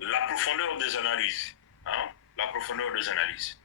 la profondeur des analyses. Hein, la profondeur des analyses.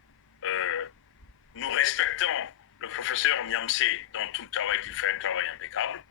Nous respectons le professeur Niamse dans tout le travail qu'il fait, un travail impeccable,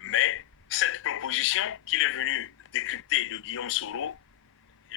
mais cette proposition qu'il est venu décrypter de Guillaume Soro,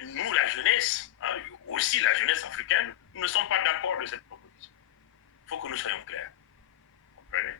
nous, la jeunesse, hein, aussi la jeunesse africaine, nous ne sommes pas d'accord de cette proposition. Il faut que nous soyons clairs.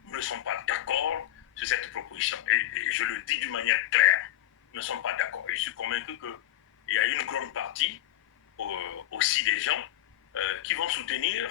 Nous ne sommes pas d'accord sur cette proposition. Et je le dis d'une manière claire. Nous ne sommes pas d'accord. Et je suis convaincu qu'il y a une grande partie aussi des gens qui vont soutenir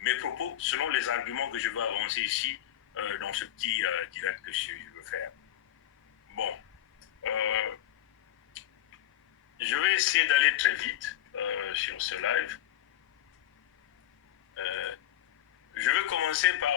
mes propos selon les arguments que je vais avancer ici dans ce petit direct que je veux faire. Bon. Je vais essayer d'aller très vite sur ce live. Je vais commencer par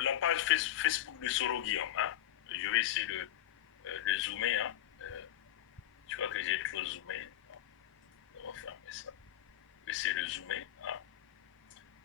la page Facebook de Soro Guillaume. Hein. Je vais essayer de zoomer. Hein. Tu vois que j'ai trop zoomé. On va fermer ça. Je vais essayer de zoomer. Hein.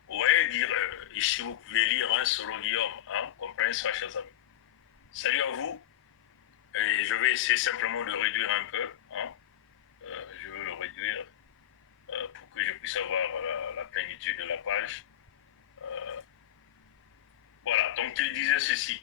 Vous voyez dire, ici vous pouvez lire hein, Soro Guillaume. Hein. Comprenez ça, chers amis. Salut à vous. Et je vais essayer simplement de réduire un peu. Hein. Je vais le réduire pour que je puisse avoir la plénitude de la page. Voilà, donc il disait ceci.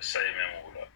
Ça est même où là?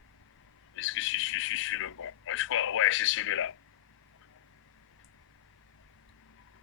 Est-ce que je suis le bon? Je crois, ouais, c'est celui-là.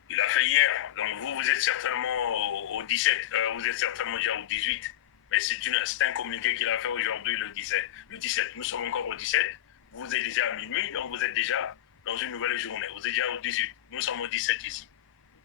Il a fait hier, donc vous êtes certainement au 17, vous êtes certainement déjà au 18, mais c'est un communiqué qu'il a fait aujourd'hui le 17. Le 17, nous sommes encore au 17, vous êtes déjà à minuit, donc vous êtes déjà dans une nouvelle journée. Vous êtes déjà au 18, nous sommes au 17 ici,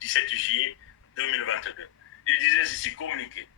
17 juillet 2022. Il disait ceci, communiqué.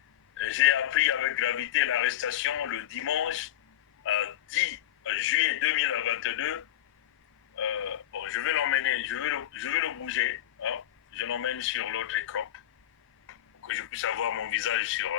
J'ai appris avec gravité l'arrestation le dimanche 10 juillet 2022. Bon, je vais l'emmener, je vais le bouger. Hein. Je l'emmène sur l'autre écran pour que je puisse avoir mon visage sur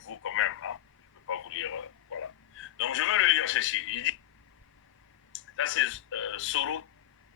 vous quand même. Hein. Je ne peux pas vous lire. Voilà. Donc je vais le lire ceci. Il dit, ça c'est Soro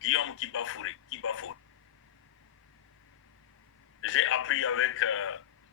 Guillaume qui bafoue. J'ai appris avec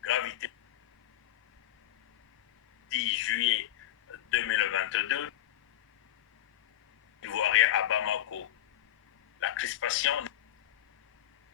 gravité 10 juillet 2022, Ivoirien à Bamako. La crispation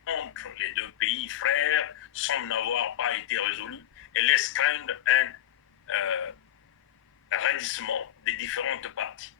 entre les deux pays frères semble n'avoir pas été résolue et laisse craindre un raidissement des différentes parties.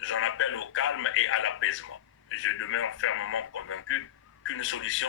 J'en appelle au calme et à l'apaisement. Je demeure fermement convaincu qu'une solution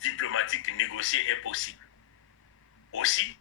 diplomatique négociée est possible. Aussi,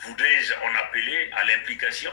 voudrais-je en appeler à l'implication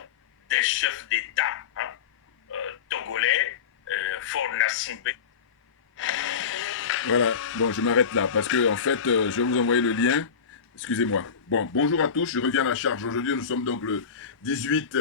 des chefs d'État hein, togolais, Fort Nassimbe. Voilà, bon, je m'arrête là parce que en fait, je vais vous envoyer le lien. Excusez-moi. Bon, bonjour à tous, je reviens à la charge. Aujourd'hui, nous sommes donc le 18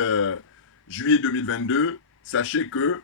juillet 2022. Sachez que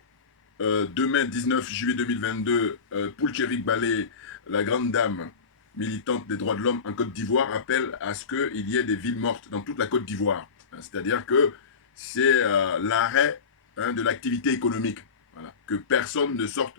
demain, 19 juillet 2022, Poulcherik Balé, la grande dame militante des droits de l'homme en Côte d'Ivoire, appelle à ce qu'il y ait des villes mortes dans toute la Côte d'Ivoire. C'est-à-dire que c'est l'arrêt hein, de l'activité économique. Voilà. Que personne ne sorte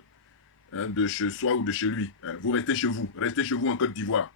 hein, de chez soi ou de chez lui. Hein. Vous restez chez vous en Côte d'Ivoire.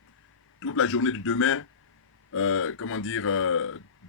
Toute la journée de demain,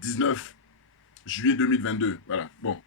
19 juillet 2022. Voilà, bon.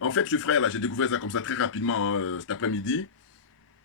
En fait, ce frère-là, j'ai découvert ça comme ça très rapidement hein, cet après-midi.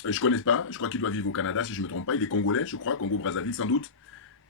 Je ne connais pas, je crois qu'il doit vivre au Canada, si je ne me trompe pas. Il est congolais, je crois, Congo-Brazzaville sans doute.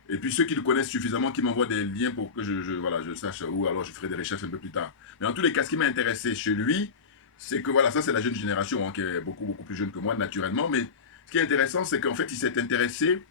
Et puis ceux qui le connaissent suffisamment, qui m'envoient des liens pour que je sache où, alors je ferai des recherches un peu plus tard. Mais en tous les cas, ce qui m'a intéressé chez lui, c'est que voilà, ça c'est la jeune génération, hein, qui est beaucoup plus jeune que moi, naturellement. Mais ce qui est intéressant, c'est qu'en fait, il s'est intéressé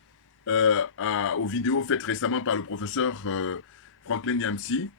aux vidéos faites récemment par le professeur Franklin Niamsi,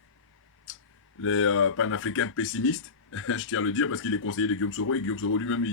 les panafricains pessimistes, je tiens à le dire parce qu'il est conseiller de Guillaume Soro, et Guillaume Soro lui-même,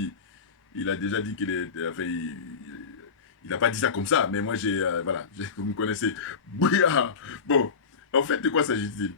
il a déjà dit qu'il est... Enfin, il n'a pas dit ça comme ça, mais moi j'ai... voilà, vous me connaissez. Bon, en fait, de quoi s'agit-il?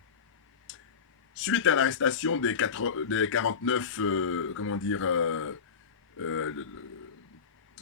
Suite à l'arrestation des 49,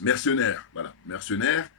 mercenaires, voilà, mercenaires,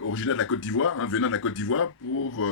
originaires de la Côte d'Ivoire, hein, venant de la Côte d'Ivoire pour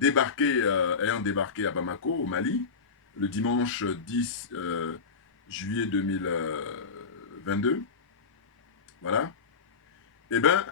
ayant débarqué à Bamako, au Mali, le dimanche 10 juillet 2022. Voilà. Et bien,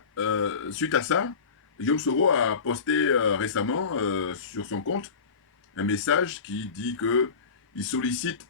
suite à ça, Guillaume Soro a posté récemment sur son compte un message qui dit qu'il sollicite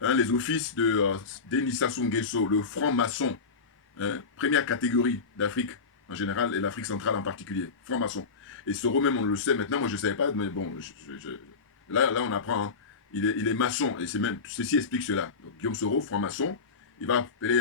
hein, les offices de Denis Sassou Nguesso, le franc-maçon, hein, première catégorie d'Afrique en général et l'Afrique centrale en particulier, franc-maçon. Et Soro même, on le sait maintenant, moi je ne savais pas, mais bon, là on apprend, hein. Il est maçon, et c'est même, ceci explique cela. Donc, Guillaume Soro, franc-maçon, il va appeler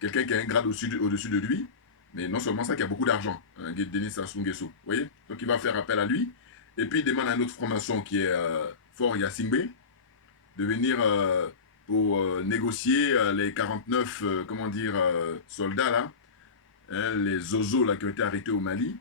quelqu'un qui a un grade au-dessus de lui, mais non seulement ça, qui a beaucoup d'argent, hein, Denis Sassou Nguesso, vous voyez. Donc il va faire appel à lui, et puis il demande à un autre franc-maçon qui est Faure Gnassingbé de venir pour négocier les 49, comment dire, soldats là, hein, les Zozos là, qui ont été arrêtés au Mali.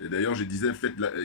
Et d'ailleurs, je disais,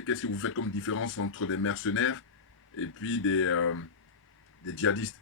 qu'est-ce que vous faites comme différence entre des mercenaires et puis des djihadistes,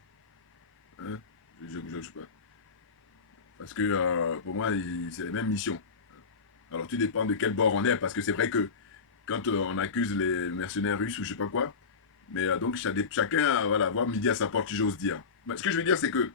hein? Je ne sais pas. Parce que pour moi, c'est la même mission. Alors, tout dépend de quel bord on est, parce que c'est vrai que quand on accuse les mercenaires russes ou je sais pas quoi, mais donc chacun, voilà, voir midi à sa porte, si j'ose dire. Mais ce que je veux dire, c'est que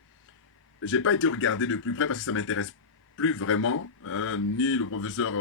j'ai pas été regardé de plus près parce que ça m'intéresse plus vraiment, hein, ni le professeur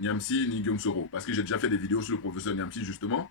Niamsi, ni Guillaume Soro. Parce que j'ai déjà fait des vidéos sur le professeur Niamsi, justement,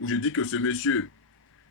où je dis que ce monsieur,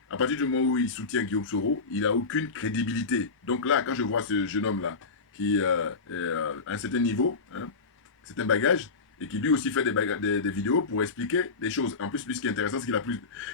à partir du moment où il soutient Guillaume Soro, il n'a aucune crédibilité. Donc là, quand je vois ce jeune homme-là, qui à un certain niveau, hein, c'est un bagage, et qui lui aussi fait des vidéos pour expliquer des choses. En plus, lui, ce qui est intéressant, c'est qu'il a,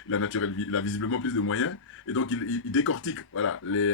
il a visiblement plus de moyens, et donc il décortique, voilà, les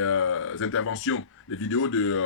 interventions, les vidéos de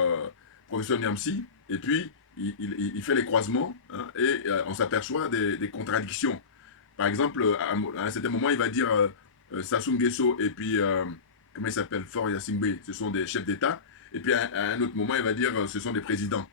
professeur Niamsi, et puis il fait les croisements, hein, et on s'aperçoit des contradictions. Par exemple, à un certain moment, il va dire Sassou Nguesso et puis, comment il s'appelle, Faure Gnassingbé, ce sont des chefs d'État, et puis à un autre moment, il va dire ce sont des présidents.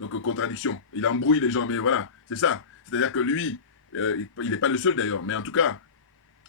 Donc, contradiction. Il embrouille les gens, mais voilà, c'est ça. C'est-à-dire que lui, il n'est pas le seul d'ailleurs, mais en tout cas,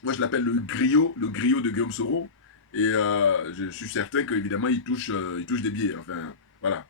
moi je l'appelle le griot de Guillaume Soro, et je suis certain qu'évidemment, il touche des billets. Enfin, voilà.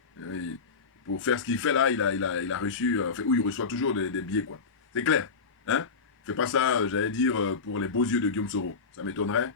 Pour faire ce qu'il fait là, il a reçu, enfin, il reçoit toujours des billets, quoi. C'est clair. Hein? Fais pas ça, j'allais dire, pour les beaux yeux de Guillaume Soro. Ça m'étonnerait.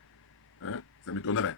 Hein? Ça m'étonnerait.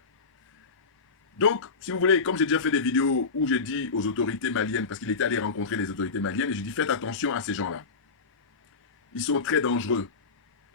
Donc, si vous voulez, comme j'ai déjà fait des vidéos où j'ai dit aux autorités maliennes, parce qu'il était allé rencontrer les autorités maliennes, et j'ai dit faites attention à ces gens-là. Ils sont très dangereux.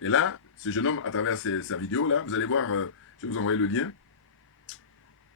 Et là, ce jeune homme, à travers sa vidéo, là, vous allez voir, je vais vous envoyer le lien,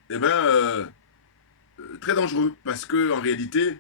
eh bien, très dangereux, parce qu'en réalité,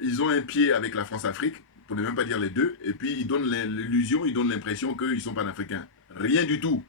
ils ont un pied avec la France-Afrique, pour ne même pas dire les deux, et puis ils donnent l'illusion, ils donnent l'impression qu'ils sont panafricains. Rien du tout.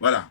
Voilà.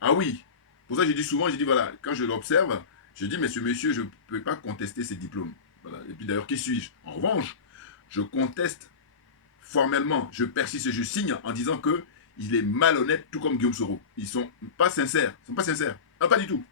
Ah oui. Pour ça, j'ai dit souvent, j'ai dit, voilà, quand je l'observe, je dis, mais ce monsieur, je ne peux pas contester ses diplômes. Voilà. Et puis d'ailleurs, qui suis-je? En revanche, je conteste formellement, je persiste et je signe en disant que il est malhonnête, tout comme Guillaume Soro. Ils sont pas sincères. Ils sont pas sincères. Non, pas du tout.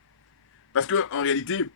Parce qu'en réalité,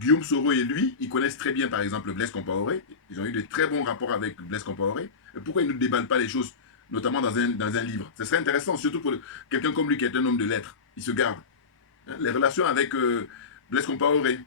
Guillaume Soro et lui, ils connaissent très bien, par exemple, Blaise Compaoré. Ils ont eu de très bons rapports avec Blaise Compaoré. Pourquoi ils ne déballent pas les choses, notamment dans un livre? Ce serait intéressant, surtout pour quelqu'un comme lui qui est un homme de lettres. Il se garde. Hein, les relations avec Blaise Compaoré.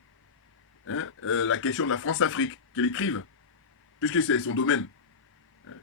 Hein, la question de la France-Afrique, qu'il écrive, puisque c'est son domaine.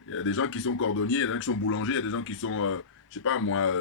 Il y a des gens qui sont cordonniers, il y a des gens qui sont boulangers, il y a des gens qui sont, je sais pas moi,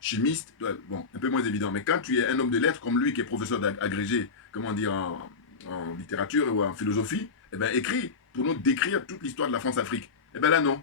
chimistes. Bon, un peu moins évident. Mais quand tu es un homme de lettres comme lui, qui est professeur agrégé, comment dire, en littérature ou en philosophie, eh ben, écrit pour nous décrire toute l'histoire de la France-Afrique. Eh bien là, non.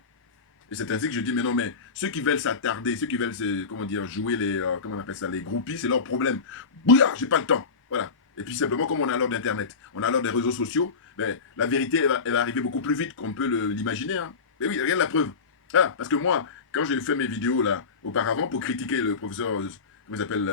Et c'est ainsi que je dis, mais non, mais ceux qui veulent s'attarder, ceux qui veulent, comment dire, jouer les, comment on appelle ça, les groupies, c'est leur problème. Bouillard, j'ai pas le temps. Voilà. Et puis simplement, comme on a l'heure d'Internet, on a l'heure des réseaux sociaux, ben, la vérité, elle va arriver beaucoup plus vite qu'on peut l'imaginer. Hein. Mais oui, regarde la preuve. Ah, parce que moi, quand j'ai fait mes vidéos là, auparavant, pour critiquer le professeur, comment il s'appelle,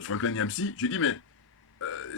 Franklin Niamsi, j'ai dit, mais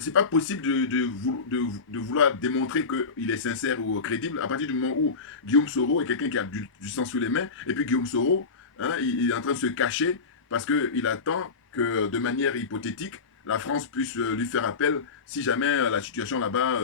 c'est pas possible de vouloir démontrer qu'il est sincère ou crédible à partir du moment où Guillaume Soro est quelqu'un qui a du sang sous les mains, et puis Guillaume Soro, hein, il est en train de se cacher parce qu'il attend que, de manière hypothétique, la France puisse lui faire appel si jamais la situation là-bas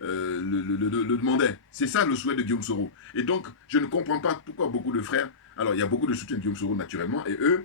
le demandait. C'est ça le souhait de Guillaume Soro. Et donc, je ne comprends pas pourquoi beaucoup de frères, alors il y a beaucoup de soutien de Guillaume Soro naturellement, et eux,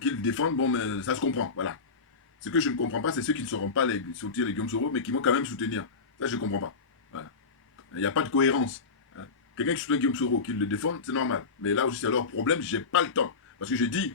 qu'ils défendent, bon, mais ça se comprend, voilà. Ce que je ne comprends pas, c'est ceux qui ne sauront pas soutenir les Guillaume Soro, mais qui vont quand même soutenir. Ça, je ne comprends pas. Voilà. Il n'y a pas de cohérence. Hein. Quelqu'un qui soutient Guillaume Soro, qui le défend, c'est normal. Mais là aussi, c'est leur problème, je n'ai pas le temps. Parce que je dis,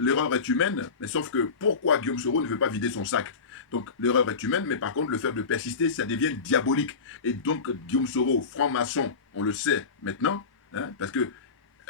l'erreur est humaine, mais sauf que pourquoi Guillaume Soro ne veut pas vider son sac? Donc, l'erreur est humaine, mais par contre, le fait de persister, ça devient diabolique. Et donc, Guillaume Soro, franc-maçon, on le sait maintenant, hein, parce que,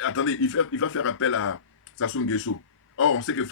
attendez, il va faire appel à Sassou Nguesso. Or, on sait que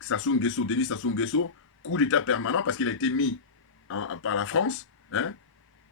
Sassou Nguesso, Denis Sassou Nguesso, coup d'État permanent parce qu'il a été mis par la France. Hein.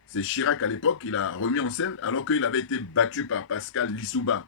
C'est Chirac à l'époque qui l'a remis en scène alors qu'il avait été battu par Pascal Lissouba,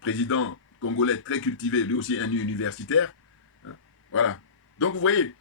président congolais très cultivé, lui aussi un universitaire. Hein. Voilà. Donc vous voyez,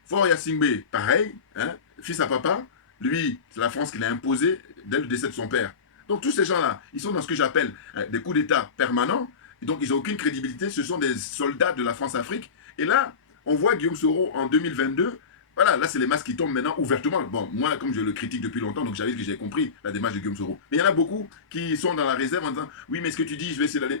Faure Gnassingbé, pareil, hein, fils à papa, lui, c'est la France qui l'a imposé dès le décès de son père. Donc tous ces gens-là, ils sont dans ce que j'appelle des coups d'État permanents, et donc ils n'ont aucune crédibilité, ce sont des soldats de la France-Afrique. Et là, on voit Guillaume Soro en 2022, voilà, là c'est les masques qui tombent maintenant ouvertement. Bon, moi, comme je le critique depuis longtemps, donc j'avais que j'ai compris la démarche de Guillaume Soro. Mais il y en a beaucoup qui sont dans la réserve en disant, oui, mais ce que tu dis, je vais essayer d'aller...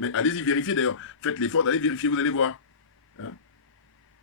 Mais allez-y vérifier d'ailleurs, faites l'effort d'aller vérifier, vous allez voir. Hein?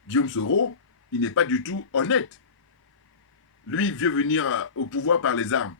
Guillaume Soro, il n'est pas du tout honnête. Lui, il veut venir au pouvoir par les armes.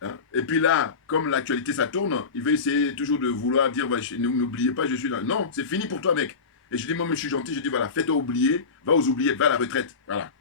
Hein? Et puis là, comme l'actualité ça tourne, il veut essayer toujours de vouloir dire, n'oubliez pas, je suis là. Non, c'est fini pour toi, mec. Et je dis, moi, je suis gentil, je dis, voilà, fais-toi oublier, va aux oubliettes, va à la retraite. Voilà.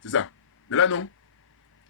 C'est ça. Mais là, non.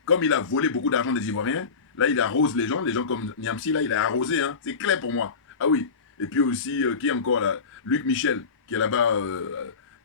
Comme il a volé beaucoup d'argent des Ivoiriens, là, il arrose les gens comme Niamsi, là, il a arrosé, hein. C'est clair pour moi. Ah oui. Et puis aussi, qui est encore là? Luc Michel, qui est là-bas,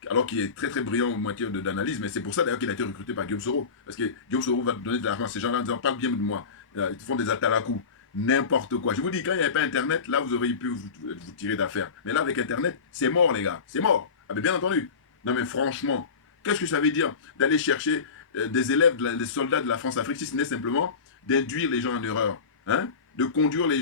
alors qu'il est très très brillant en matière d'analyse, mais c'est pour ça d'ailleurs qu'il a été recruté par Guillaume Soro. Parce que Guillaume Soro va donner de l'argent à ces gens-là en disant, parle bien de moi. Ils font des atalakou. N'importe quoi. Je vous dis, quand il n'y avait pas Internet, là, vous auriez pu vous tirer d'affaire. Mais là, avec Internet, c'est mort, les gars. C'est mort. Ah, mais bien entendu. Non, mais franchement, qu'est-ce que ça veut dire d'aller chercher des élèves, des soldats de la France-Afrique, si ce n'est simplement d'induire les gens en erreur, hein, de conduire les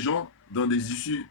gens dans des issues,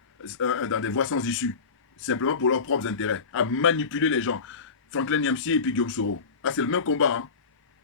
dans des voies sans issue, simplement pour leurs propres intérêts, à manipuler les gens. Franklin Niamsi et puis Guillaume Soro. Ah, c'est le même combat. Hein.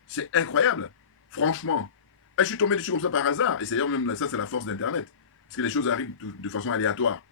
C'est incroyable. Franchement. Ah, je suis tombé dessus comme ça par hasard. Et c'est d'ailleurs même ça, c'est la force d'Internet. Parce que les choses arrivent de façon aléatoire.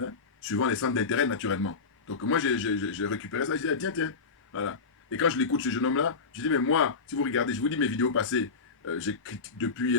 Hein, suivant les centres d'intérêt, naturellement. Donc moi, j'ai récupéré ça. J'ai dit, ah, tiens. Voilà. Et quand je l'écoute, ce jeune homme-là, je dis, mais moi, si vous regardez, je vous dis mes vidéos passées, j'ai critique depuis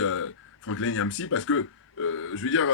Franklin Niamsi parce que, je veux dire,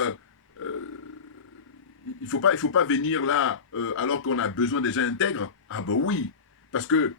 il faut pas venir là alors qu'on a besoin des gens intègres. Ah ben oui. Parce que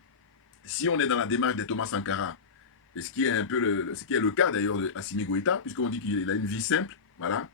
si on est dans la démarche de Thomas Sankara, et ce qui est un peu ce qui est le cas d'ailleurs d'Assimi Goïta, puisqu'on dit qu'il a une vie simple, voilà.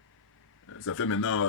Ça fait maintenant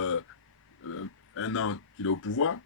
1 an qu'il est au pouvoir.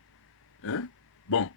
Hein? Bon,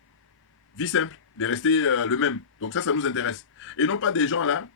vie simple, il est resté le même. Donc ça nous intéresse. Et non pas des gens là,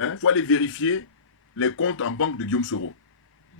il faut aller vérifier les comptes en banque de Guillaume Soro.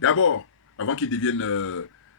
D'abord, avant qu'il devienne,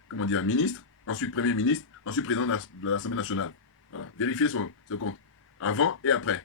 comment dire, ministre, ensuite Premier ministre, ensuite président de l'Assemblée nationale. Voilà. Vérifier son compte, avant et après.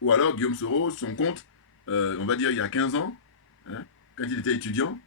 Ou alors Guillaume Soro, son compte, on va dire il y a 15 ans, hein, quand il était étudiant.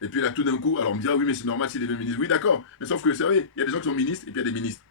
Et puis là, tout d'un coup, alors on me dira, oui, mais c'est normal s'il devient ministre. Oui, d'accord, mais sauf que, vous savez, il y a des gens qui sont ministres et puis il y a des ministres.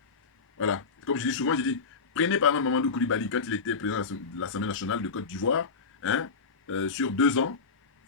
Voilà. Comme je dis souvent, je dis, prenez par exemple Mamadou Koulibaly, quand il était président de l'Assemblée nationale de Côte d'Ivoire, hein, sur 2 ans,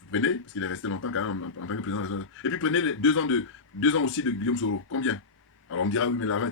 vous prenez, parce qu'il est resté longtemps quand même en tant que président de l'Assemblée nationale, et puis prenez les 2 ans aussi de Guillaume Soro. Combien? Alors on me dira, oui, mais l'argent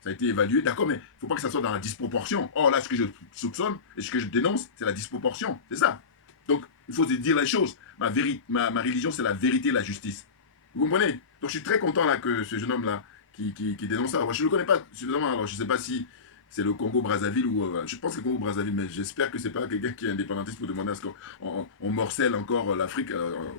ça a été évalué, d'accord, mais il ne faut pas que ça soit dans la disproportion. Or là, ce que je soupçonne et ce que je dénonce, c'est la disproportion. C'est ça. Donc, il faut se dire les choses. Ma religion, c'est la vérité et la justice. Vous comprenez? Donc, je suis très content là que ce jeune homme-là qui dénonce ça. Moi, je ne le connais pas suffisamment. Alors, je ne sais pas si c'est le Congo-Brazzaville ou... je pense que c'est le Congo-Brazzaville, mais j'espère que ce n'est pas quelqu'un qui est indépendantiste pour demander à ce qu'on morcelle encore l'Afrique,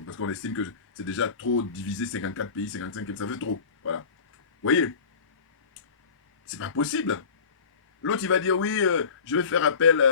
parce qu'on estime que c'est déjà trop divisé, 54 pays, 55, ça fait trop. Voilà. Vous voyez? C'est pas possible. L'autre, il va dire, oui, je vais faire appel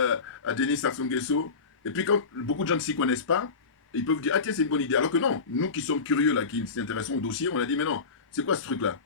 à Denis Sassou Nguesso. Et puis quand beaucoup de gens ne s'y connaissent pas, ils peuvent dire, ah tiens, c'est une bonne idée. Alors que non, nous qui sommes curieux, là, qui s'intéressons au dossier, on a dit, mais non, c'est quoi ce truc-là?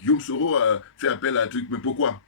Guillaume Soro fait appel à un truc, mais pourquoi?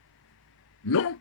Non.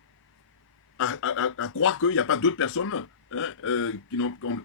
À croire qu'il n'y a pas d'autres personnes hein,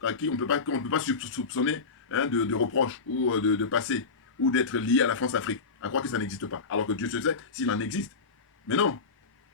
à qui on ne peut pas soupçonner hein, de reproches ou de passé, ou d'être lié à la France-Afrique. À croire que ça n'existe pas. Alors que Dieu se sait s'il en existe. Mais non.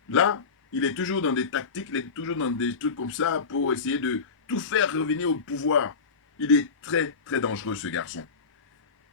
Là, il est toujours dans des tactiques, il est toujours dans des trucs comme ça pour essayer de tout faire revenir au pouvoir. Il est très, très dangereux, ce garçon.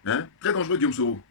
Hein? Très dangereux, Guillaume Soro.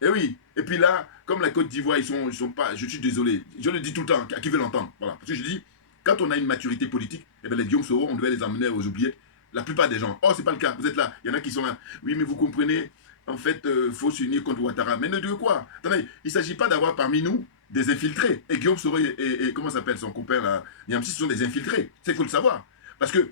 Et oui. Et puis là, comme la Côte d'Ivoire, ils sont pas... Je suis désolé. Je le dis tout le temps, à qui veut l'entendre. Voilà. Parce que je dis, quand on a une maturité politique, eh bien les Guillaume Soro, on devait les emmener aux oubliettes. La plupart des gens. Oh, c'est pas le cas. Vous êtes là. Il y en a qui sont là. Oui, mais vous comprenez, en fait, faut s'unir contre Ouattara. Mais de quoi? Attendez, il ne s'agit pas d'avoir parmi nous des infiltrés. Et Guillaume Soro et comment s'appelle son copain là, Niamsi, ce sont des infiltrés. C'est qu'il faut le savoir. Parce que,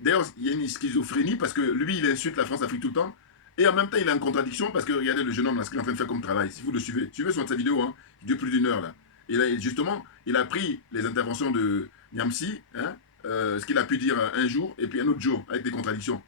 d'ailleurs, il y a une schizophrénie parce que lui, il insulte la France-Afrique tout le temps. Et en même temps, il est en contradiction parce que regardez le jeune homme là, ce qu'il est en train de faire comme travail. Si vous le suivez, suivez sa vidéo, hein, qui dure plus d'1 heure là. Justement, il a pris les interventions de Niamsi, hein, ce qu'il a pu dire un jour et puis un autre jour, avec des contradictions,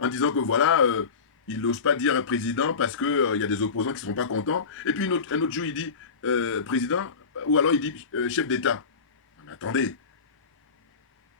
en disant que voilà, il n'ose pas dire président parce qu'il y a des opposants qui ne seront pas contents. Et puis un autre jour, il dit président, ou alors il dit chef d'État. Mais attendez,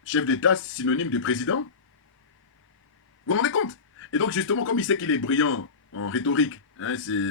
chef d'État, synonyme de président? Vous vous rendez compte? Et donc, justement, comme il sait qu'il est brillant en rhétorique, hein, c'est,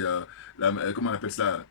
comment on appelle ça,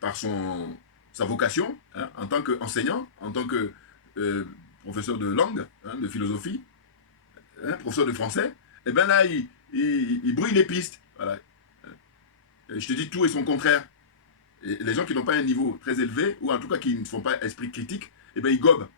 par sa vocation, hein, en tant qu'enseignant, en tant que professeur de langue, hein, de philosophie, hein, professeur de français, et bien là, il brouille les pistes. Voilà. Et je te dis, tout et son contraire. Et les gens qui n'ont pas un niveau très élevé, ou en tout cas qui ne font pas esprit critique, et bien ils gobent.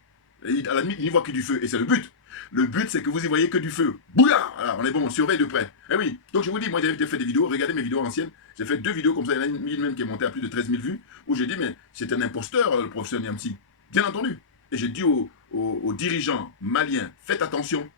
Et à la limite, ils n'y voient que du feu. Et c'est le but. Le but, c'est que vous y voyez que du feu. Bouya! Voilà, on est bon, on surveille de près. Eh oui. Donc je vous dis, moi j'ai fait des vidéos, regardez mes vidéos anciennes. J'ai fait 2 vidéos comme ça, il y en a une même qui est montée à plus de 13 000 vues, où j'ai dit, mais c'est un imposteur, le professeur Niamsi. Bien entendu. Et j'ai dit aux dirigeants maliens, faites attention.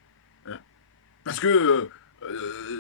Hein, parce que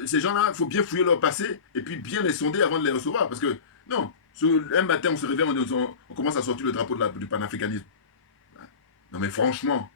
ces gens-là, il faut bien fouiller leur passé et puis bien les sonder avant de les recevoir. Parce que, non, un matin, on se réveille, on commence à sortir le drapeau du panafricanisme. Non mais franchement,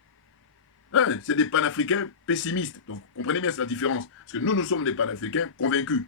hein, c'est des panafricains pessimistes. Donc comprenez bien, c'est la différence. Parce que nous sommes des panafricains convaincus.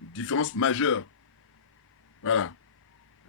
Une différence majeure. Voilà.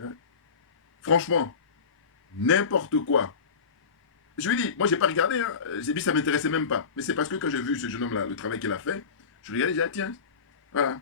Hein? Franchement, n'importe quoi. Je lui dis, moi j'ai pas regardé, hein. J'ai dit ça m'intéressait même pas. Mais c'est parce que quand j'ai vu ce jeune homme-là, le travail qu'il a fait, je regardais, j'ai dit, ah, tiens, voilà.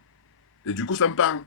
Et du coup, ça me parle.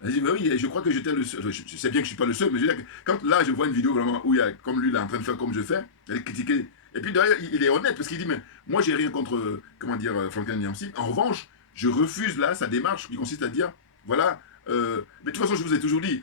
Je dis, bah oui, je crois que j'étais le seul. Je sais bien que je ne suis pas le seul, mais je veux dire que quand là, je vois une vidéo vraiment où il y a, comme lui, il est en train de faire comme je fais, il est critiqué. Et puis derrière, il est honnête parce qu'il dit, mais moi, j'ai rien contre, comment dire, Franklin Niamsi. En revanche, je refuse là sa démarche qui consiste à dire, voilà, mais de toute façon, je vous ai toujours dit,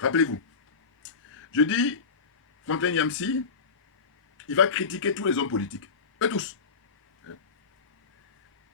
rappelez-vous, je dis, Franklin Niamsi, il va critiquer tous les hommes politiques. Eux tous.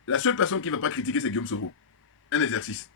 La seule personne qui ne va pas critiquer, c'est Guillaume Soro. Un exercice.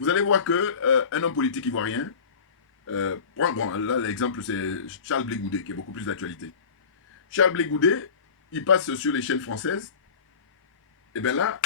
Vous allez voir qu'un homme politique ivoirien, bon, là l'exemple c'est Charles Blé Goudé, qui est beaucoup plus d'actualité. Charles Blé Goudé, il passe sur les chaînes françaises, et bien là,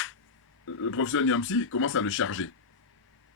le professeur Niamsi commence à le charger.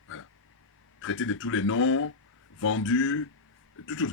Voilà. Traiter de tous les noms, vendus, tout.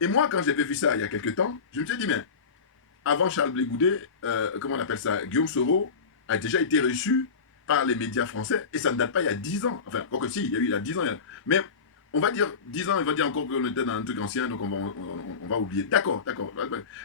Et moi, quand j'avais vu ça il y a quelques temps, je me suis dit, mais avant Charles Blé Goudé, comment on appelle ça, Guillaume Soro a déjà été reçu par les médias français, et ça ne date pas il y a 10 ans. Enfin, quoique si, il y a eu il y a 10 ans. Mais on va dire 10 ans, il va dire encore qu'on était dans un truc ancien, donc on va oublier. D'accord.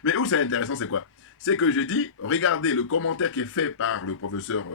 Mais où c'est intéressant, c'est quoi? C'est que je dis, regardez le commentaire qui est fait par le professeur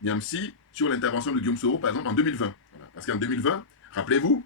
Niamsi sur l'intervention de Guillaume Soro, par exemple, en 2020. Voilà. Parce qu'en 2020, rappelez-vous,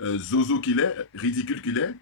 zozo qu'il est, ridicule qu'il est,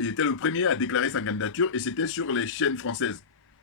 il était le premier à déclarer sa candidature, et c'était sur les chaînes françaises.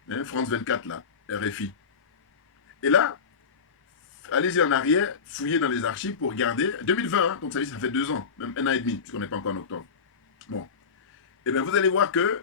Hein, France 24, là, RFI. Et là, allez-y en arrière, fouillez dans les archives pour regarder. 2020, hein, donc ça fait 2 ans, même 1 an et demi, puisqu'on n'est pas encore en octobre. Bon. Et bien vous allez voir que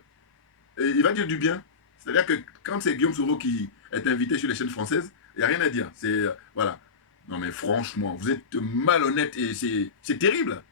il va dire du bien. C'est-à-dire que quand c'est Guillaume Soro qui est invité sur les chaînes françaises, il n'y a rien à dire. C'est, voilà. Non mais franchement, vous êtes malhonnête et c'est terrible.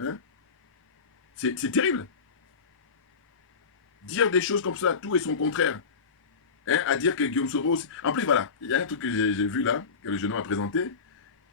Hein? C'est terrible. Dire des choses comme ça, tout et son contraire. Hein, à dire que Guillaume Soro... En plus, voilà, il y a un truc que j'ai vu là, que le jeune homme a présenté.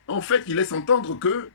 En fait, il laisse entendre que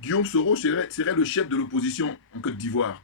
Guillaume Soro serait le chef de l'opposition en Côte d'Ivoire.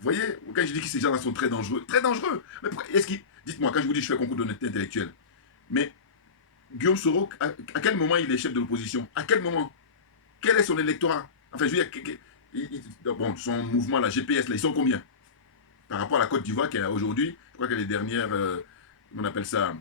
Vous voyez, quand je dis que ces gens-là sont très dangereux, mais est-ce qu'il... Dites-moi, quand je vous dis que je fais un concours d'honnêteté intellectuelle, mais Guillaume Soro, à quel moment il est chef de l'opposition? À quel moment? Quel est son électorat? Enfin, je veux dire, bon, son mouvement, la GPS, là, ils sont combien? Par rapport à la Côte d'Ivoire, qui est aujourd'hui, je crois que les dernières... on appelle ça,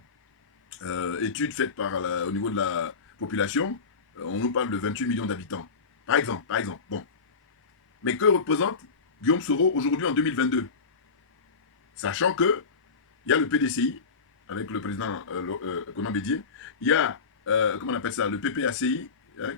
études faites au niveau de la population, on nous parle de 28 millions d'habitants. Par exemple. Bon. Mais que représente Guillaume Soro aujourd'hui en 2022? Sachant que il y a le PDCI, avec le président Konan Bédié, il y a, comment on appelle ça, le PPACI, hein,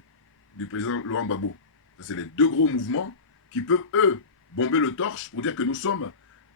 du président Laurent Gbagbo. Ça, c'est les 2 gros mouvements qui peuvent, eux, bomber le torche pour dire que nous sommes,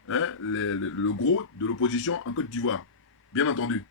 hein, le gros de l'opposition en Côte d'Ivoire. Bien entendu.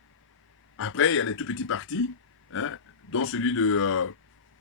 Après, il y a les tout petits partis, hein, dont celui de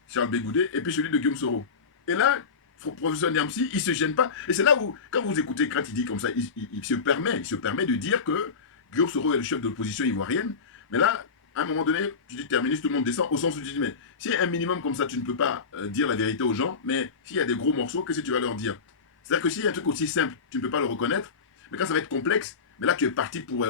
Charles Blé Goudé et puis celui de Guillaume Soro. Et là, le professeur Niamsi, il ne se gêne pas. Et c'est là où, quand vous écoutez, quand il dit comme ça, il se permet de dire que Guillaume Soro est le chef de l'opposition ivoirienne. Mais là, à un moment donné, tu dis terminus, tout le monde descend, au sens où tu dis, mais s'il y a un minimum comme ça, tu ne peux pas dire la vérité aux gens, mais s'il y a des gros morceaux, qu'est-ce que tu vas leur dire? C'est-à-dire que s'il y a un truc aussi simple, tu ne peux pas le reconnaître, mais quand ça va être complexe, mais là tu es parti pour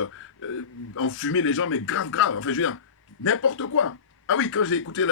enfumer les gens, mais grave, grave, enfin je veux dire, n'importe quoi. Ah oui, quand j'ai écouté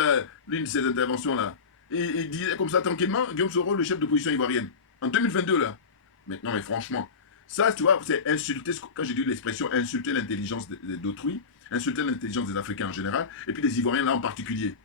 l'une de ces interventions-là, il disait comme ça tranquillement, Guillaume Soro, le chef d'opposition ivoirienne, en 2022 là. Mais non mais franchement, ça tu vois, c'est insulter, quand j'ai dit l'expression insulter l'intelligence d'autrui, insulter l'intelligence des Africains en général, et puis des Ivoiriens là en particulier.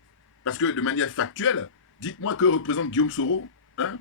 Parce que de manière factuelle, dites-moi que représente Guillaume Soro, hein?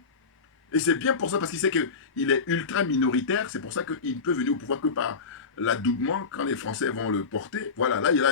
Et c'est bien pour ça, parce qu'il sait qu'il est ultra minoritaire, c'est pour ça qu'il ne peut venir au pouvoir que par l'adoubement, quand les Français vont le porter. Voilà, là,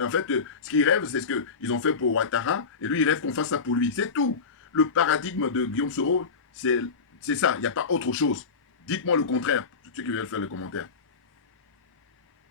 en fait, ce qu'il rêve, c'est ce qu'ils ont fait pour Ouattara, et lui, il rêve qu'on fasse ça pour lui. C'est tout. Le paradigme de Guillaume Soro, c'est ça, il n'y a pas autre chose. Dites-moi le contraire, tous ceux qui veulent faire le commentaire.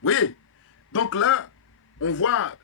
Vous voyez? Donc là, on voit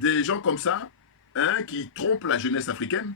des gens comme ça, hein, qui trompent la jeunesse africaine,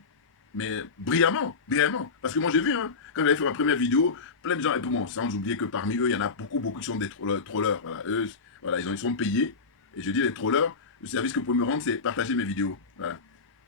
mais brillamment, brillamment. Parce que moi j'ai vu, hein, quand j'avais fait ma première vidéo, plein de gens, et pour moi, sans oublier que parmi eux, il y en a beaucoup, beaucoup qui sont des trollers. Voilà, eux, voilà, ils sont payés. Et je dis, les trollers, le service que vous pouvez me rendre, c'est partager mes vidéos. Voilà.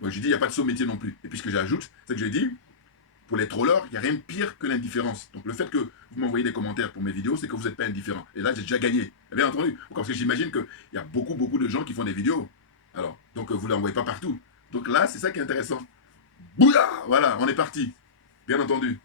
Moi je dis, il n'y a pas de saut métier non plus. Et puis ce que j'ajoute, c'est que je dis, pour les trollers, il n'y a rien de pire que l'indifférence. Donc le fait que vous m'envoyez des commentaires pour mes vidéos, c'est que vous n'êtes pas indifférent. Et là, j'ai déjà gagné. Bien entendu. Parce que j'imagine qu'il y a beaucoup, beaucoup de gens qui font des vidéos. Alors, donc vous ne l'envoyez pas partout. Donc là, c'est ça qui est intéressant. Bouya! Voilà, on est parti. Bien entendu.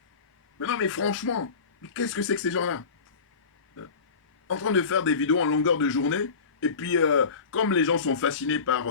Mais non, mais franchement, qu'est-ce que c'est que ces gens-là? En train de faire des vidéos en longueur de journée, et puis, comme les gens sont fascinés par...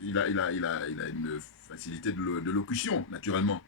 il a une facilité de locution, naturellement.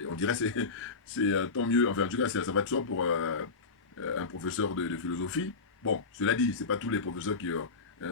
Et on dirait que c'est tant mieux. Enfin, en tout cas, ça va de soi pour un professeur de philosophie. Bon, cela dit, c'est pas tous les professeurs qui...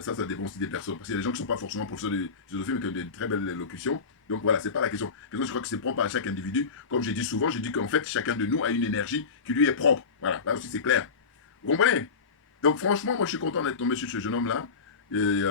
ça dépend aussi des personnes. Parce qu'il y a des gens qui ne sont pas forcément professeurs de philosophie, mais qui ont des très belles locutions. Donc voilà, c'est pas la question. La question, je crois que c'est propre à chaque individu. Comme j'ai dit souvent, j'ai dit qu'en fait, chacun de nous a une énergie qui lui est propre. Voilà, là aussi c'est clair. Vous comprenez? Donc franchement, moi je suis content d'être tombé sur ce jeune homme-là. Et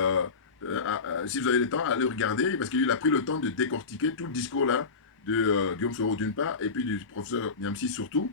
si vous avez le temps, allez regarder, parce qu'il a pris le temps de décortiquer tout le discours-là de Guillaume Soro d'une part, et puis du professeur Niamsi surtout,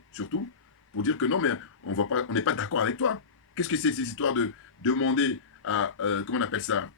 pour dire que non, mais on n'est pas d'accord avec toi. Qu'est-ce que c'est ces histoires de demander à, comment on appelle ça,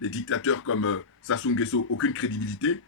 des dictateurs comme Sassou Nguesso, aucune crédibilité,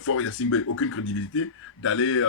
Faure Gnassingbé, aucune crédibilité, d'aller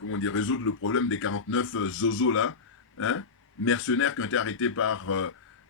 comment dire, résoudre le problème des 49 zozos là, hein, mercenaires qui ont été arrêtés par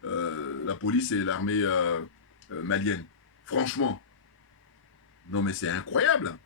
la police et l'armée malienne. Franchement, non mais c'est incroyable.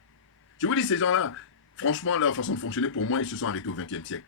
Je vous dis, ces gens-là, franchement, leur façon de fonctionner, pour moi, ils se sont arrêtés au XXe siècle.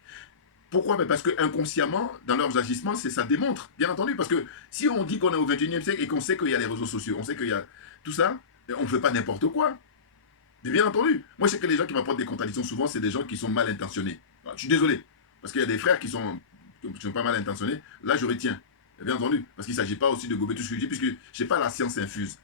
Pourquoi? Mais parce que inconsciemment, dans leurs agissements, ça démontre, bien entendu. Parce que si on dit qu'on est au XXIe siècle et qu'on sait qu'il y a les réseaux sociaux, on sait qu'il y a tout ça, on ne fait pas n'importe quoi. Mais bien entendu. Moi, je sais que les gens qui m'apportent des contradictions, souvent, c'est des gens qui sont mal intentionnés. Alors, je suis désolé. Parce qu'il y a des frères qui sont pas mal intentionnés. Là, je retiens. Bien entendu. Parce qu'il ne s'agit pas aussi de gober tout ce que je dis, puisque je n'ai pas la science infuse.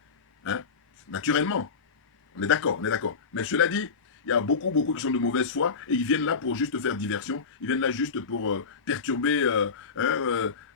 Hein? Naturellement. On est d'accord, on est d'accord. Mais cela dit, il y a beaucoup, beaucoup qui sont de mauvaise foi et ils viennent là pour juste faire diversion. Ils viennent là juste pour perturber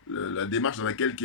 la démarche dans laquelle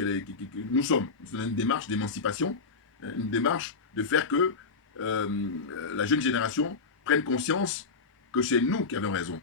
nous sommes. C'est une démarche d'émancipation, une démarche de faire que la jeune génération prenne conscience que c'est nous qui avons raison.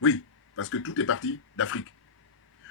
Oui, parce que tout est parti d'Afrique.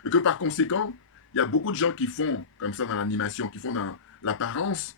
Et que par conséquent, il y a beaucoup de gens qui font comme ça dans l'animation, qui font dans l'apparence,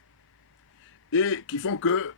et qui font que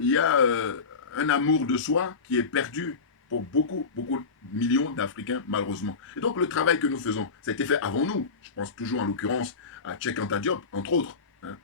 il y a un amour de soi qui est perdu pour beaucoup, beaucoup de millions d'Africains, malheureusement. Et donc, le travail que nous faisons, ça a été fait avant nous. Je pense toujours, en l'occurrence, à Cheikh Anta Diop, entre autres. Hein.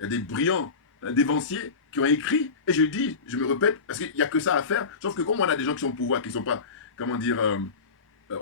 Il y a des brillants dévanciers qui ont écrit, et je dis, je me répète, parce qu'il n'y a que ça à faire, sauf que comme on a des gens qui sont au pouvoir, qui ne sont pas, comment dire,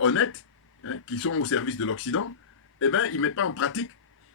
honnêtes, hein, qui sont au service de l'Occident, eh bien, ils ne mettent pas en pratique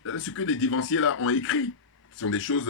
ce que les dévanciers-là ont écrit. Ce sont des choses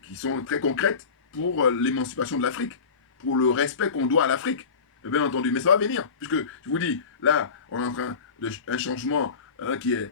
qui sont très concrètes pour l'émancipation de l'Afrique, pour le respect qu'on doit à l'Afrique, bien entendu. Mais ça va venir, puisque je vous dis, là, on est en train d'un changement qui est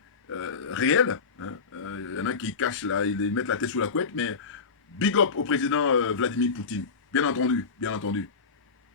réel. Hein, y en a qui cachent, là, ils mettent la tête sous la couette, mais big up au président Vladimir Poutine, bien entendu, bien entendu.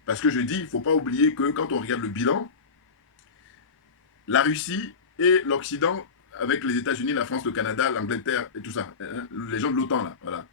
Parce que je dis, il ne faut pas oublier que quand on regarde le bilan, la Russie et l'Occident, avec les États-Unis, la France, le Canada, l'Angleterre et tout ça, hein, les gens de l'OTAN, là, voilà,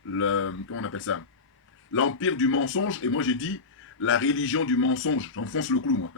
comment on appelle ça? L'empire du mensonge, et moi j'ai dit la religion du mensonge, j'enfonce le clou, moi.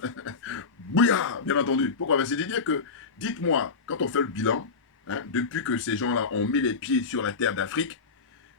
Bouya, bien entendu. Pourquoi? C'est-à-dire que, dites-moi, quand on fait le bilan, hein, depuis que ces gens-là ont mis les pieds sur la terre d'Afrique,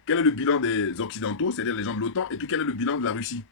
quel est le bilan des Occidentaux, c'est-à-dire les gens de l'OTAN, et puis quel est le bilan de la Russie?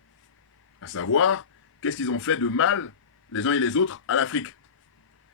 À savoir, qu'est-ce qu'ils ont fait de mal, les uns et les autres, à l'Afrique?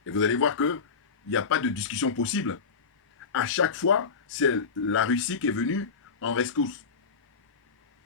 Et vous allez voir qu'il n'y a pas de discussion possible. À chaque fois, c'est la Russie qui est venue en rescousse.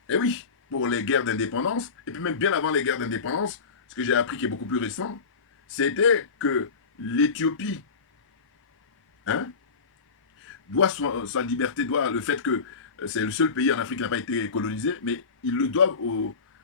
Et oui, pour les guerres d'indépendance, et puis même bien avant les guerres d'indépendance, ce que j'ai appris qui est beaucoup plus récent, c'était que l'Éthiopie, hein, doit sa liberté, doit le fait que c'est le seul pays en Afrique qui n'a pas été colonisé, mais ils le doivent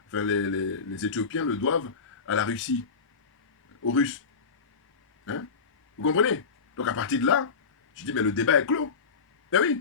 enfin les Éthiopiens le doivent à la Russie, aux Russes. Hein? Vous comprenez? Donc à partir de là, je dis, mais le débat est clos. Ben oui.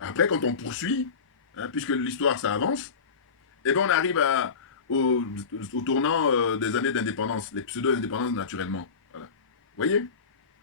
Après, quand on poursuit, hein, puisque l'histoire, ça avance, eh ben on arrive au tournant des années d'indépendance, les pseudo-indépendances naturellement. Voilà. Vous voyez?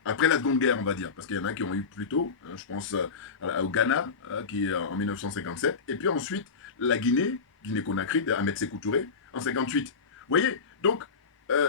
Après la Seconde Guerre, on va dire, parce qu'il y en a qui ont eu plus tôt, hein, je pense au Ghana, qui est en 1957, et puis ensuite la Guinée, Guinée-Conakry, d'Ahmed Sékou Touré, en 58. Vous voyez? Donc,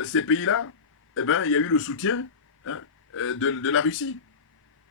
ces pays-là, eh ben, il y a eu le soutien, hein, de la Russie,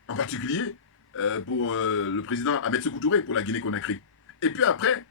en particulier pour le président Ahmed Sékou Touré, pour la Guinée-Conakry. Et puis après,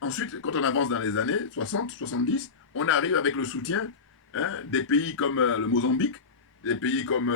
ensuite, quand on avance dans les années 60, 70, on arrive avec le soutien, hein, des pays comme le Mozambique, des pays comme,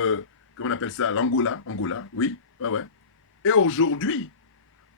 comment on appelle ça, l'Angola, Angola, oui, ouais, ouais. Et aujourd'hui,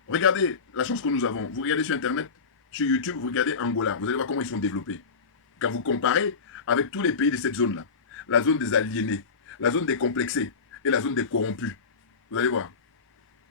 regardez la chance que nous avons. Vous regardez sur Internet, sur YouTube, vous regardez Angola, vous allez voir comment ils sont développés. Quand vous comparez avec tous les pays de cette zone-là, la zone des aliénés, la zone des complexés et la zone des corrompus, vous allez voir.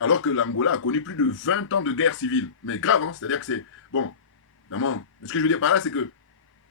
Alors que l'Angola a connu plus de 20 ans de guerre civile. Mais grave, hein, c'est-à-dire que c'est... Bon, évidemment, ce que je veux dire par là, c'est que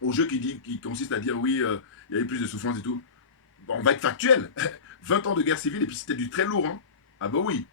au jeu qui consiste à dire, oui, il y a eu plus de souffrance et tout, bon, on va être factuel. 20 ans de guerre civile, et puis c'était du très lourd. Hein. Ah bah oui.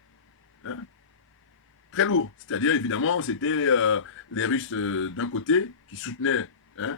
Hein. Très lourd. C'est-à-dire, évidemment, c'était les Russes d'un côté qui soutenaient, hein,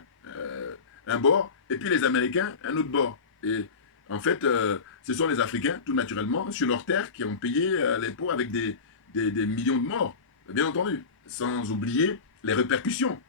un bord, et puis les Américains un autre bord. Et en fait, ce sont les Africains, tout naturellement, sur leur terre, qui ont payé les pots avec des millions de morts, bien entendu, sans oublier les répercussions.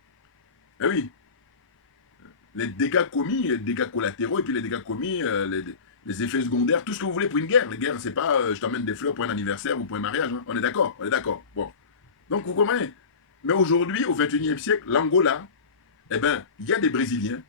Eh oui, les dégâts commis, les dégâts collatéraux, et puis les dégâts commis, les effets secondaires, tout ce que vous voulez pour une guerre. Les guerres, c'est pas je t'emmène des fleurs pour un anniversaire ou pour un mariage. Hein. On est d'accord, on est d'accord. Bon. Donc vous comprenez. Mais aujourd'hui, au XXIe siècle, l'Angola, eh ben, il y a des Brésiliens,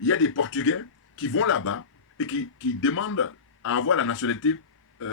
il y a des Portugais qui vont là-bas et qui demandent à avoir la nationalité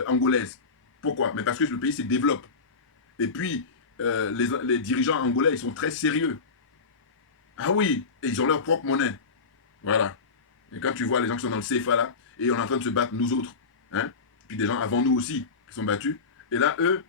angolaise. Pourquoi? Mais parce que le pays se développe. Et puis, les dirigeants angolais, ils sont très sérieux. Ah oui, et ils ont leur propre monnaie. Voilà. Et quand tu vois les gens qui sont dans le CFA là, et on est en train de se battre, nous autres, hein, puis des gens avant nous aussi, qui sont battus, et là, eux,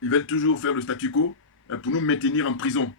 ils veulent toujours faire le statu quo pour nous maintenir en prison.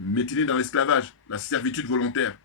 Maintenir dans l'esclavage, la servitude volontaire.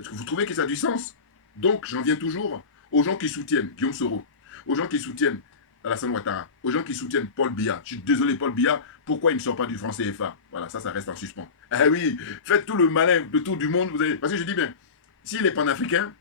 Est-ce que vous trouvez que ça a du sens? Donc, j'en viens toujours aux gens qui soutiennent Guillaume Soro, aux gens qui soutiennent Alassane Ouattara, aux gens qui soutiennent Paul Biya. Je suis désolé, Paul Biya, pourquoi il ne sort pas du franc CFA? Voilà, ça reste en suspens. Ah oui, faites tout le malin de tout du monde. Vous avez... Parce que je dis bien, s'il est panafricain,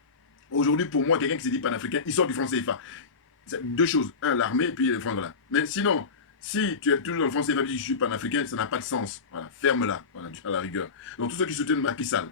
aujourd'hui, pour moi, quelqu'un qui s'est dit panafricain, il sort du franc CFA. Deux choses. Un, l'armée, et puis le franc, voilà. Mais sinon, si tu es toujours dans le franc CFA et que je suis panafricain, ça n'a pas de sens. Voilà, ferme-la, voilà, à la rigueur. Donc, tous ceux qui soutiennent Macky Sall,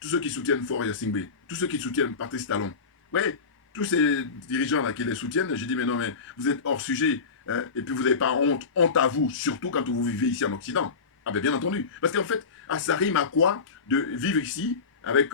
tous ceux qui soutiennent Faure Gnassingbé, tous ceux qui soutiennent Patrice Talon, vous voyez, tous ces dirigeants-là qui les soutiennent, j'ai dit, mais non, mais vous êtes hors sujet, hein, et puis vous n'avez pas honte, honte à vous, surtout quand vous vivez ici en Occident. Ah ben bien entendu. Parce qu'en fait, ça rime à quoi de vivre ici, avec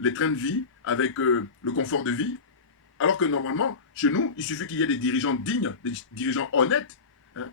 les trains de vie, avec le confort de vie, alors que normalement, chez nous, il suffit qu'il y ait des dirigeants dignes, des dirigeants honnêtes, hein,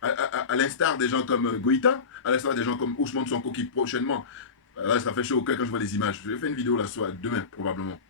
à l'instar des gens comme Goïta, à l'instar des gens comme Ousmane Sonko qui prochainement, là ça fait chaud au cœur quand je vois les images, je vais faire une vidéo là soit demain probablement.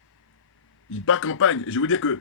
Il bat campagne. Et je vais vous dire que,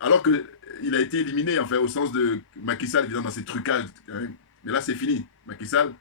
alors qu'il a été éliminé, enfin, au sens de Macky Sall, évidemment, dans ses trucages, hein, mais là, c'est fini. Macky Sall,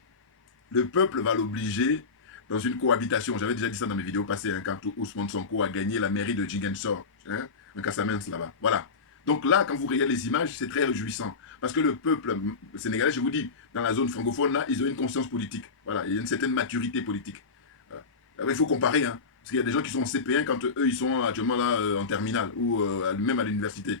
le peuple va l'obliger dans une cohabitation. J'avais déjà dit ça dans mes vidéos passées, hein, quand Ousmane Sonko a gagné la mairie de Ziguinchor, hein, en Casamance, là-bas. Voilà. Donc là, quand vous regardez les images, c'est très réjouissant. Parce que le peuple sénégalais, je vous dis, dans la zone francophone, là, ils ont une conscience politique. Voilà, il y a une certaine maturité politique. Voilà. Alors, il faut comparer, hein. Parce qu'il y a des gens qui sont en CP1 quand eux, ils sont actuellement là en terminale ou même à l'université,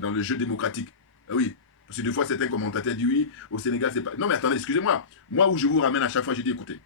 dans le jeu démocratique. Ah oui, parce que des fois, certains commentateurs disent oui, au Sénégal, c'est pas... Non mais attendez, excusez-moi. Moi, où je vous ramène à chaque fois, je dis écoutez,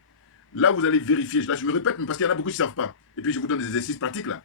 là, vous allez vérifier. Là, je me répète, mais parce qu'il y en a beaucoup qui ne savent pas. Et puis, je vous donne des exercices pratiques là.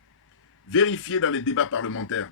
Vérifiez dans les débats parlementaires.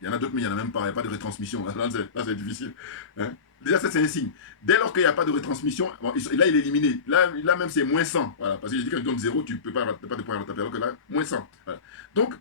Il y en a d'autres, mais il n'y en a même pas. Il n'y a pas de retransmission. Là, c'est difficile. Hein? Déjà, ça, c'est un signe. Dès lors qu'il n'y a pas de retransmission, bon, là, il est éliminé. Là même, c'est moins 100. Voilà. Parce que je dis que quand tu donnes 0, tu ne peux pas de points à rattraper. Alors que là, moins 100. Voilà. Donc,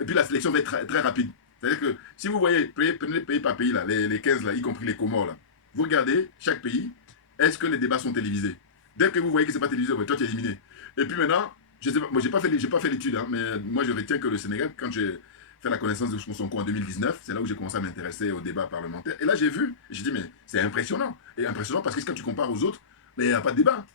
et puis la sélection va être très, très rapide. C'est-à-dire que si vous voyez, prenez pays par pays, là, les 15, là, y compris les Comores, là, vous regardez chaque pays, est-ce que les débats sont télévisés? Dès que vous voyez que ce n'est pas télévisé, toi, tu es éliminé. Et puis maintenant, je sais pas, moi, j'ai pas fait l'étude, hein, mais moi, je retiens que le Sénégal, quand j'ai fait la connaissance de Sonko en 2019, c'est là où j'ai commencé à m'intéresser au débat parlementaire. Et là, j'ai vu, j'ai dit, mais c'est impressionnant. Et impressionnant parce que quand tu compares aux autres, il n'y a pas de débat.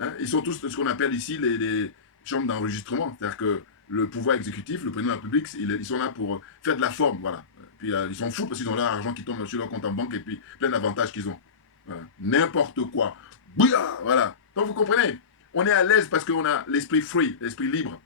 Hein. Ils sont tous ce qu'on appelle ici les chambres d'enregistrement. C'est-à-dire que le pouvoir exécutif, le président de la République, ils sont là pour faire de la forme, voilà. Puis ils s'en foutent parce qu'ils ont leur argent qui tombe sur leur compte en banque et puis plein d'avantages qu'ils ont. Voilà. N'importe quoi. Bouya, voilà. Donc vous comprenez, on est à l'aise parce qu'on a l'esprit free, l'esprit libre.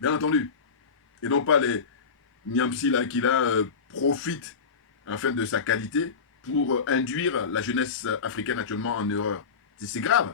Bien entendu. Et non pas les Niamsi là qui là profitent enfin de sa qualité pour induire la jeunesse africaine actuellement en erreur. C'est grave.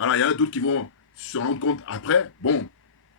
Alors il y en a d'autres qui vont se rendre compte après, bon,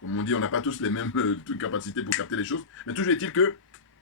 comme on dit, on n'a pas tous les mêmes capacités pour capter les choses, mais toujours est-il que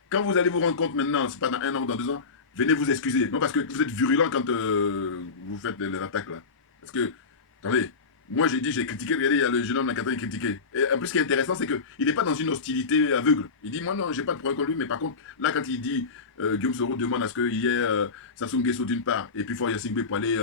quand vous allez vous rendre compte maintenant, c'est pas dans 1 an ou dans 2 ans, venez vous excuser. Non parce que vous êtes virulent quand vous faites les attaques là. Parce que, attendez, moi j'ai dit, j'ai critiqué, regardez, il y a le jeune homme là qui a critiqué. Et en plus, ce qui est intéressant, c'est qu'il n'est pas dans une hostilité aveugle. Il dit, moi non, j'ai pas de problème contre lui, mais par contre, là quand il dit, Guillaume Soro demande à ce qu'il y ait Sassou Nguesso d'une part, et puis Faure Gnassingbé pour aller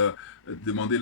demander,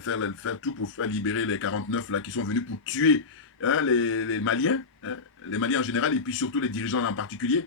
faire tout pour faire libérer les 49 là qui sont venus pour tuer hein, les Maliens, hein, les Maliens en général, et puis surtout les dirigeants là en particulier.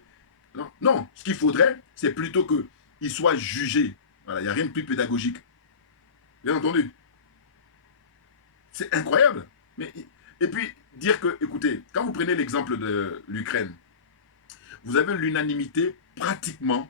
Non, non, ce qu'il faudrait, c'est plutôt qu'ils soient jugés. Voilà, il n'y a rien de plus pédagogique. Bien entendu. C'est incroyable. Mais, et puis, dire que, écoutez, quand vous prenez l'exemple de l'Ukraine, vous avez l'unanimité pratiquement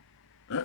hein,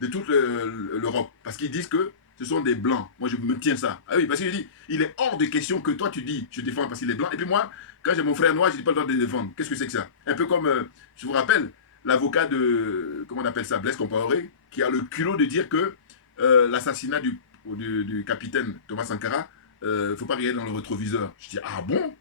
de toute l'Europe. Parce qu'ils disent que ce sont des blancs. Moi, je me tiens ça. Ah oui, parce qu'il dit, il est hors de question que toi, tu dis, je défends parce qu'il est blanc. Et puis moi, quand j'ai mon frère noir, je dis pas le droit de le défendre. Qu'est-ce que c'est que ça? Un peu comme, je vous rappelle, l'avocat de, comment on appelle ça, Blaise Compaoré, qui a le culot de dire que l'assassinat du capitaine Thomas Sankara, il ne faut pas regarder dans le rétroviseur. Je dis, ah bon?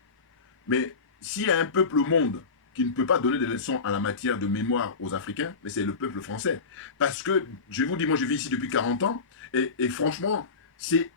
Mais s'il y a un peuple au monde qui ne peut pas donner des leçons en la matière de mémoire aux Africains, mais c'est le peuple français. Parce que, je vous dis, moi je vis ici depuis 40 ans, et franchement, c'est...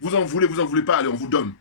Vous en voulez pas, allez, on vous donne.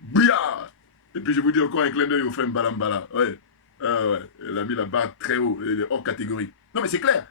Bia. Et puis je vous dis encore un clin d'œil au frère Balambala. Ouais. Ah ouais, elle a mis la barre très haut, elle est hors catégorie. Non mais c'est clair.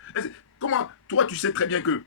Comment, toi tu sais très bien que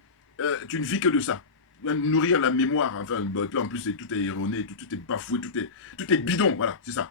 tu ne vis que de ça. Nourrir la mémoire, enfin, en plus tout est erroné, tout est bafoué, tout est bidon, voilà, c'est ça.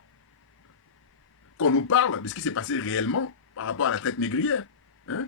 Qu'on nous parle de ce qui s'est passé réellement par rapport à la traite négrière. Hein?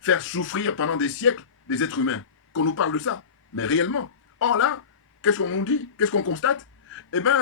Faire souffrir pendant des siècles des êtres humains. Qu'on nous parle de ça, mais réellement. Or là, qu'est-ce qu'on nous dit? Qu'est-ce qu'on constate? Eh bien,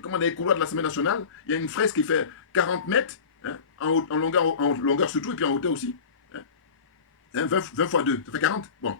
comme dans les couloirs de l'Assemblée nationale, il y a une fresque qui fait 40 mètres, hein, en longueur surtout, et puis en hauteur aussi. Hein, 20 x 2, ça fait 40. Bon,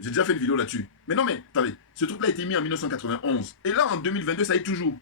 j'ai déjà fait une vidéo là-dessus. Mais non, mais attendez, ce truc-là a été mis en 1991. Et là, en 2022, ça y est toujours.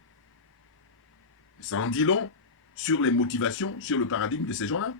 Ça en dit long sur les motivations, sur le paradigme de ces gens-là.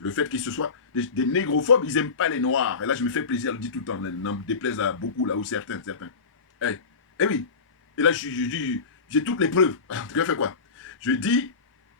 Le fait qu'ils se soient des négrophobes, ils n'aiment pas les noirs. Et là, je me fais plaisir à le dire tout le temps. N'en déplaise à beaucoup, là, ou certains. Eh oui. Et là, j'ai toutes les preuves. En tout cas, fait quoi? Je dis,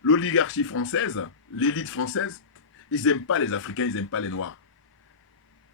l'oligarchie française, l'élite française, ils n'aiment pas les Africains, ils n'aiment pas les Noirs.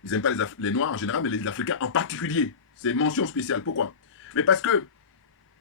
Ils n'aiment pas les Noirs en général, mais les Africains en particulier. C'est mention spéciale. Pourquoi? Mais parce que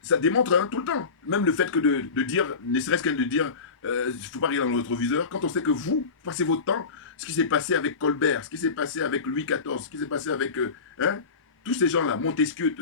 ça démontre hein, tout le temps. Même le fait que de dire, ne serait-ce qu'elle de dire, il ne faut pas regarder dans le rétroviseur, quand on sait que vous passez votre temps, ce qui s'est passé avec Colbert, ce qui s'est passé avec Louis XIV, ce qui s'est passé avec hein, tous ces gens-là, Montesquieu,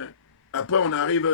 hein. Après on arrive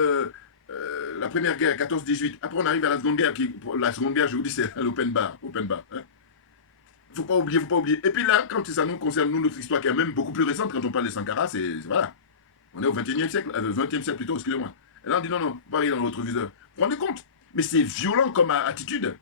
la première guerre, 14-18, après on arrive à la seconde guerre, la seconde guerre, je vous dis, c'est l'open bar. Hein. Faut pas oublier. Et puis là, quand ça nous concerne, nous, notre histoire qui est même beaucoup plus récente, quand on parle de Sankara, c'est voilà. On est au 21e siècle, 20e siècle plutôt, excusez-moi. Et là, on dit non, pas regarder dans le rétroviseur. Vous vous rendez compte? Mais c'est violent comme attitude.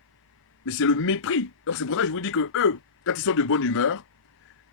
Mais c'est le mépris. Donc c'est pour ça que je vous dis que eux, quand ils sont de bonne humeur,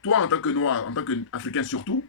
toi, en tant que Noir, en tant qu'Africain surtout,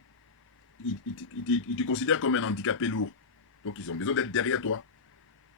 ils te considèrent comme un handicapé lourd. Donc ils ont besoin d'être derrière toi.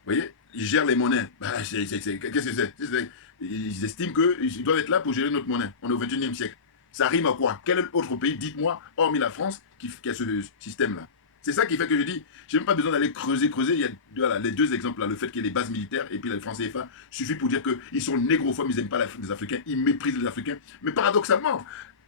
Vous voyez? Ils gèrent les monnaies. Bah, qu'est-ce que c'est? Ils estiment qu'ils doivent être là pour gérer notre monnaie. On est au 21e siècle. Ça rime à quoi? Quel autre pays, dites-moi, hormis la France, qui a ce système-là? C'est ça qui fait que je dis, j'ai même pas besoin d'aller creuser. Il y a voilà, les deux exemples là, le fait qu'il y ait les bases militaires et puis le franc CFA, suffit pour dire qu'ils sont négrophobes, ils n'aiment pas les Africains, ils méprisent les Africains. Mais paradoxalement,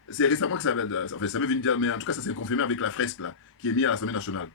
c'est récemment que ça veut venir dire, mais en tout cas ça s'est confirmé avec la fresque là, qui est mise à l'Assemblée nationale.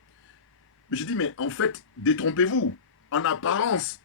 Mais j'ai dit, mais en fait, détrompez-vous. En apparence,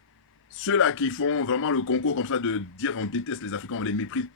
ceux-là qui font vraiment le concours comme ça de dire on déteste les Africains, on les méprise.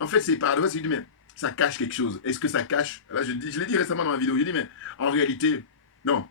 En fait, c'est paradoxal, je dis, mais ça cache quelque chose. Est-ce que ça cache? Là, je l'ai dit récemment dans ma vidéo, je dis, mais en réalité, non.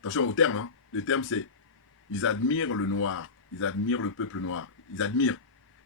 Attention au terme, hein. Le terme, c'est ils admirent le noir, ils admirent le peuple noir, ils admirent.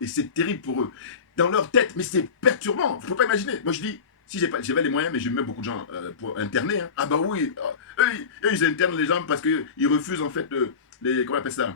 Et c'est terrible pour eux. Dans leur tête, mais c'est perturbant. Vous ne pouvez pas imaginer. Moi, je dis, si j'avais les moyens, mais je mets beaucoup de gens pour interner. Hein. Ah bah oui, eux, ils internent les gens parce qu'ils refusent en fait comment on appelle ça,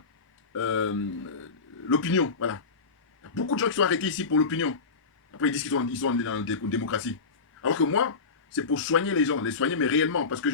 l'opinion. Voilà. Il y a beaucoup de gens qui sont arrêtés ici pour l'opinion. Après, ils disent qu'ils sont dans une démocratie. Alors que moi, c'est pour soigner les gens, les soigner, mais réellement, parce que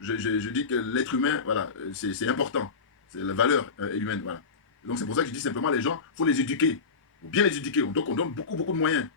je dis que l'être humain, voilà, c'est important. C'est la valeur humaine, voilà. Donc c'est pour ça que je dis simplement, les gens, il faut les éduquer. Il faut bien les éduquer. Donc on donne beaucoup de moyens.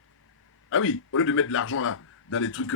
Ah oui, au lieu de mettre de l'argent là, dans des trucs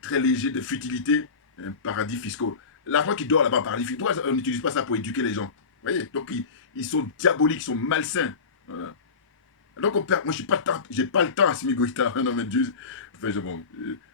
très légers de futilité, paradis fiscaux. L'argent qui dort là-bas, paradis fiscaux, on n'utilise pas ça pour éduquer les gens. Vous voyez? Donc ils sont diaboliques, ils sont malsains. Voilà. Donc on perd, moi j'ai pas le temps à Assimi Goïta. Non mais Dieu, enfin, bon,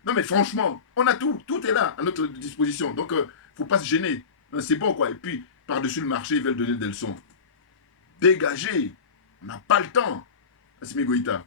non mais franchement, on a tout est là à notre disposition. Donc faut pas se gêner. C'est bon quoi. Et puis par-dessus le marché, ils veulent donner des leçons. Dégagez. On n'a pas le temps, Assimi Goïta.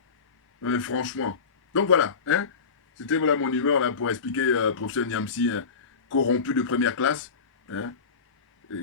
Franchement. Donc voilà, hein. C'était voilà mon humeur là pour expliquer professeur Niamsi, corrompu de première classe, hein,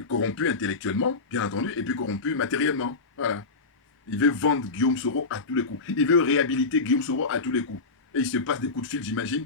corrompu intellectuellement, bien entendu, et puis corrompu matériellement. Voilà. Il veut vendre Guillaume Soro à tous les coups. Il veut réhabiliter Guillaume Soro à tous les coups. Et il se passe des coups de fil, j'imagine.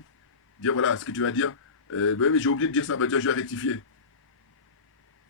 Dire voilà ce que tu vas dire. Ben, j'ai oublié de dire ça, ben, je vais rectifier. Vous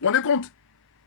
vous rendez compte?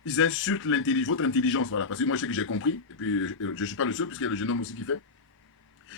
Ils insultent votre intelligence, voilà. Parce que moi je sais que j'ai compris, et puis je ne suis pas le seul, puisqu'il y a le jeune homme aussi qui fait.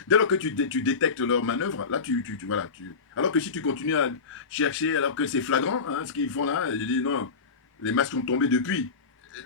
Dès lors que tu détectes leur manœuvre, là, voilà, alors que si tu continues à chercher, alors que c'est flagrant, hein, ce qu'ils font là, je dis non, les masques sont tombés depuis.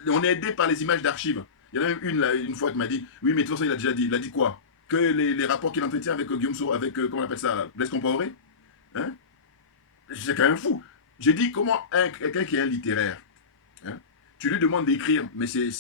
On est aidé par les images d'archives. Il y en a même une fois qui m'a dit, oui, mais de toute façon, il a déjà dit. Il a dit quoi? Que les rapports qu'il entretient avec Guillaume Soro, avec, comment on appelle ça, Blaise Compaoré, hein? C'est quand même fou. J'ai dit, comment quelqu'un qui est un littéraire, hein, tu lui demandes d'écrire, mais c'est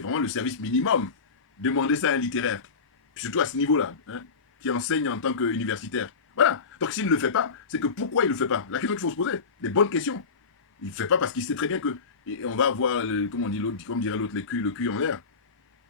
vraiment le service minimum. Demander ça à un littéraire. Surtout à ce niveau-là, hein, qui enseigne en tant qu'universitaire. Voilà. Donc s'il ne le fait pas, c'est que pourquoi il ne le fait pas? La question qu'il faut se poser, les bonnes questions. Il ne le fait pas parce qu'il sait très bien que on va avoir, comme dirait l'autre, le cul en l'air.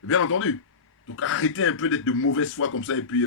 Bien entendu. Donc arrêtez un peu d'être de mauvaise foi comme ça et puis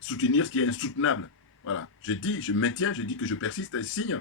soutenir ce qui est insoutenable. Voilà. J'ai dit, je maintiens, j'ai dit que je persiste et signe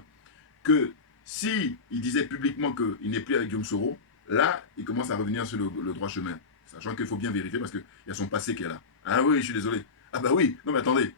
que si il disait publiquement qu'il n'est plus avec Guillaume Soro, là, il commence à revenir sur le droit chemin. Sachant qu'il faut bien vérifier parce qu'il y a son passé qui est là. Ah oui, je suis désolé. Ah bah oui, non mais attendez.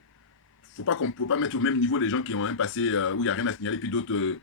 On ne peut pas mettre au même niveau les gens qui ont un passé où il n'y a rien à signaler, puis d'autres,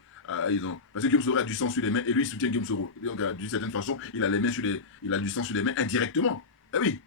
ils ont... Parce que Guillaume Soro a du sang sur les mains, et lui, il soutient Guillaume Soro. Donc, d'une certaine façon, il a du sang sur les mains indirectement. Ah oui,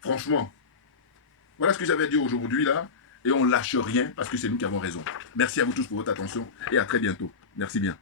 franchement. Voilà ce que j'avais à dire aujourd'hui, là, et on lâche rien, parce que c'est nous qui avons raison. Merci à vous tous pour votre attention, et à très bientôt. Merci bien.